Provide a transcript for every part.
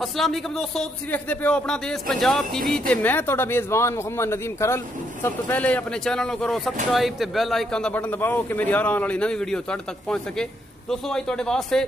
अस्सलाम वालेकुम दोस्तों, तुसीं देखते पे हो अपना देश पंजाब टीवी ते मैं तुहाडा मेज़बान मोहम्मद नदीम खरल। सब तो पहले अपने चैनल को करो सबसक्राइब ते बेल आइकन का बटन दबाओ कि मेरी हर आने वाली नवी वीडियो तुहाडे तक पहुंच सके। दोस्तों अज तुहाडे वास्ते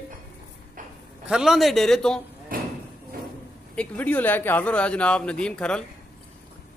खरलों के डेरे तो एक वीडियो लैके हाजिर होया जनाब नदीम खरल।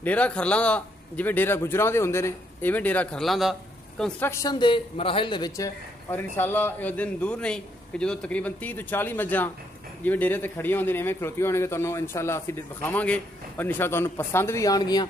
डेरा खरलों का जिवें डेरा गुजरां दे हुंदे ने इवें डेरा खरलों का कंस्ट्रक्शन के मराहल दे विच है और इंशाअल्लाह ये दिन दूर नहीं कि जो तकरीबन 30 तो 40 मज्जां जिवें डेरे ते खड़ियां होंदियां ने इवें खलोतियां होणगे तुहानूं इंशाअल्लाह असीं विखावांगे और इंशाअल्लाह तुहानूं पसंद भी आउणगियां।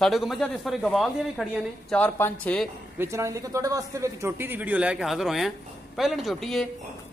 साडे कोल मज्जां इस पर गवाल दियां भी खड़ियां ने 4 5 6 बेचण वाली, लेकिन तुहाडे वास्ते एक झोटी की वीडियो लैके हाजिर होए हैं। पहले झोटी है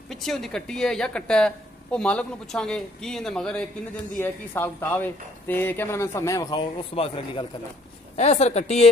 पिछे उहदी कट्टी है या कट्टा है वो मालक नूं पुछांगे की इहदे मगर है किन्ने दिन दी है की हिसाब किताब है ते कैमरामैन साहब मैं विखाओ उस बाद फिर अगली गल करना। ए सर कट्टी है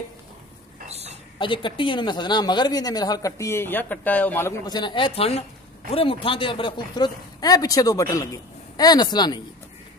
अजे कट्टी है मैं सदना मगर भी मेरे हाल कट्टी है या कट्टा है वो मालक ने पूछना। ए थन पूरे मुठा ते बड़े खूबसूरत ए पिछे 2 बटन लगे ए नस्ला नहीं है।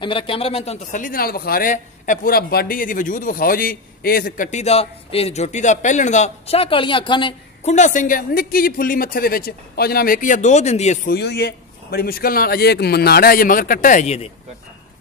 ए मेरा कैमरामैन तुहानूं तसल्ली दे नाल विखा रहा है। ए पूरा बाडी इहदी वजूद विखाओ जी इस कट्टी दा इस झोटी दा पहलण दा। शाह कालियां अखां ने खुंडा सिंह है निक्की जी फुल्ली मत्थे दे विच और जनाब 1 या 2 दिन दी सूई हुई है बड़ी मुश्किल नाल। अजे एक नाड़ा है जी मगर कट्टा है जी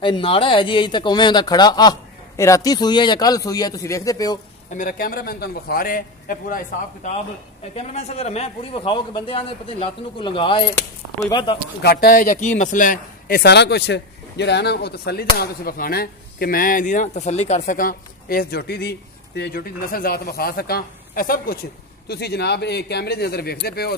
ए नाड़ा है जी अजे तक उवें दा खड़ा आ ए राती सूई है या कल सूई है तुसीं देखदे पे हो। मेरा कैमरामैन तुहानूं विखा रहा है पूरा हिसाब किताब। कैमरामैन साहब अगर मैं पूरी विखाओ कि बंदे आने पता लत्त नूं कोई लंगा है कोई वादा घाटा है या की मसला है ये सारा कुछ जिहड़ा है ना वो तसल्ली दे नाल तुसीं विखाना है कि मैं इहदी ना तसल्ली कर सकां इस झोटी दी ते झोटी दी नस्ल जात विखा सकां। ये सब कुछ तुसीं जनाब ये कैमरे दी नज़र वेखदे पे हो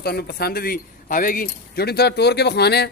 तुहानूं पसंद भी आवेगी। झोटी थोड़ा टोर के विखाने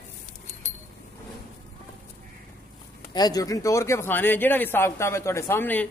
ए झोटी टोर के विखाने जिहड़ा भी हिसाब किताब है तुहाडे सामने है।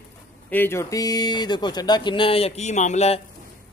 ये झोटी देखो चड्डा किन्ना है या की मामला है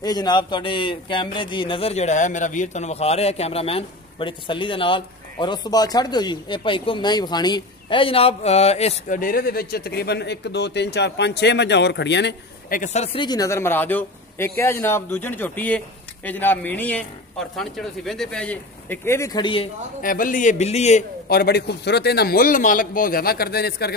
ये जनाब तुहाडे कैमरे दी नज़र जिहड़ा है मेरा वीर तुहानूं विखा रहा है कैमरामैन बड़ी तसल्ली दे नाल। और उस तो बाद छड्ड दो जी ये भाई को मैं ही विखानी है जनाब। इस डेरे दे विच तकरीबन 1 2 3 4 5 6 मज्जां होर खड़ियां ने। एक सरसरी जी नज़र मरा दो। एक है जनाब दूजन झोटी है ये जनाब मीणी है और थन चढ़ो सी बहते पे जे। एक ये भी खड़ी है ए बल्ली है बिल्ली है और बड़ी खूबसूरत है। इहदा मुल मालक बहुत ज्यादा करते हैं इस करके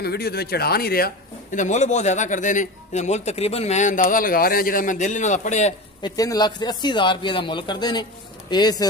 मैं वीडियो चढ़ा नहीं रहा। इहदा मुल बहुत ज्यादा करते हैं। इहदा मुल तकरीबन मैं अंदाजा लगा रहा जो मैं दिल इन्हां दा पढ़िया ये 3,80,000 रुपये का मुल करते हैं इस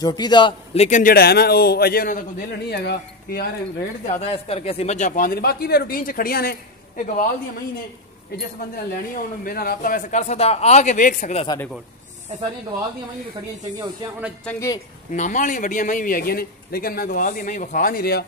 झोटी का। लेकिन जो है ना वो अजे उन्होंने कोई दिल नहीं है कि यार रेट ज्यादा इस करके असं मज्जां पाँच नहीं। बाकी भी रूटीन च खड़ियां ने ये गवाल दी मई ने जिस बंदे ने लैनी है उन्होंने मेरा रबता वैसे कर सकता आके वेख सकता साढ़े कोल। ये सारिया गवाल दी मई भी खड़ियां चंगियां उच्चियां उन्हें चंगे नामां वाली वड्डियां मई भी हैगियां ने। लेकिन मैं गवाल दी मई विखा नहीं रहा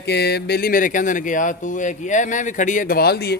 कि बेली मेरे कहते हैं कि यार तू है कि मैं भी खड़ी है गवाल दी है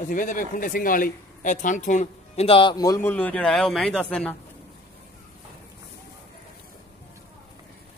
असं वेहदे पे खुंडे सिंह वाली ए थन थुन इनका मुल मुल जो है मैं ही दस देना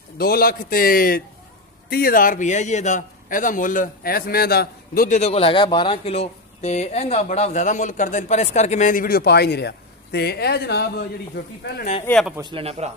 2,30,000 रुपये है जी एदा मुल। इस मैं दुध दे कोल है 12 किलो तो इनका बड़ा ज्यादा मुल करते हैं पर इस करके मैं वीडियो पा ही नहीं रहा। तो यह जनाब जी झोटी पहलण है ये आप पुछ लेना भरा।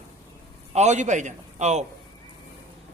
आओ जी भाई जान आओ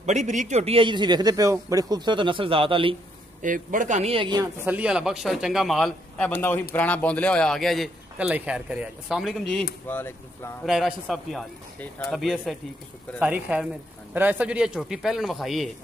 बड़ी बरीक झोटी है जी तुसीं देखदे पे हो बड़ी खूबसूरत नस्ल जात वाली बड़का नहीं हैगियां तसल्ली वाला बख्श और चंगा माल। यह बंदा वही पुराना बौंदलिया होया आ गया जी कल ही खैर करे। आज अस्सलाम वालेकुम जी। वालेकुम सलाम। राशिद साहब की हाल तबीयत से ठीक है सारी खैर मेरे। राशिद साहब जी छोटी पहलण विखाई है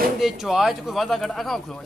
इनके चुआए च कोई वादा घट अगा खलो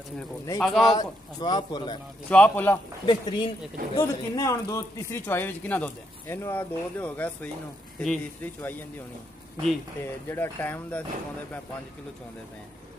चुआ पोला बेहतरीन दुध किन्ने हुण दो तीसरी चुआई विच किन्ना दुध है इहनू आ 2 दे हो गया सूई नू ते तीसरी चुआई इंदी होनी जी ते जेड़ा टाइम दा सी चोंदे पे 5 किलो चोंदे पे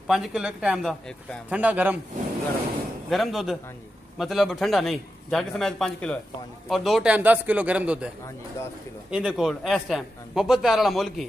5 किलो एक टाइम दा ठंडा गरम गरम दुध हां जी मतलब ठंडा नहीं जाके समय 5 किलो है और 2 टाइम 10 किलो गरम दुध है हां जी 10 किलो इनदे कोल इस टाइम मोहब्बत प्यार वाला मुल की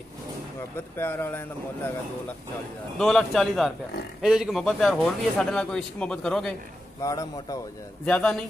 मोहब्बत प्यार वाला दा मुल हैगा 2,40,000 रुपया। ਇਹਦੇ ਵਿੱਚ मोहब्बत प्यार होर भी है साडे नाल कोई इश्क मोहब्बत करोगे बड़ा मोटा हो जाए ज्यादा नहीं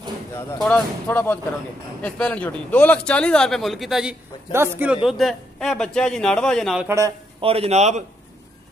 थोड़ा बहुत करोगे। इस पहलन छोटी 2,40,000 रुपये मुल किया जी 10 किलो दुध है। यह बच्चा जी नाड़वा जे नाल खड़ा है और जनाब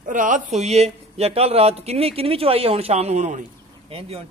रात सोईए या कल रात किनवी चुवाई है हुण शाम नूं हुण होनी इहदी हुण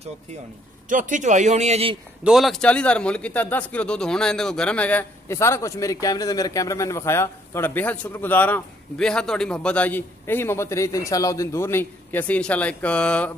चौथी चुवाई होनी है जी 2,40,000 मुल किया 10 किलो दुध होना इहदे कोल गरम है। ये सारा कुछ मेरे कैमरे से मेरे कैमरामैन ने विखाया तुहाडा बेहद शुक्रगुजार हाँ बेहद तुहाडी मुहब्बत आई जी यही मुहब्बत रही तो इंशाअल्लाह उस दिन दूर नहीं कि असीं इंशाअल्लाह एक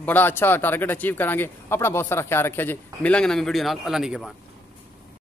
बड़ा अच्छा टारगेट अचीव करांगे। अपना बहुत सारा ख्याल रखिया जी मिलांगे नवीं वीडियो नाल अल्लाह निगहबान।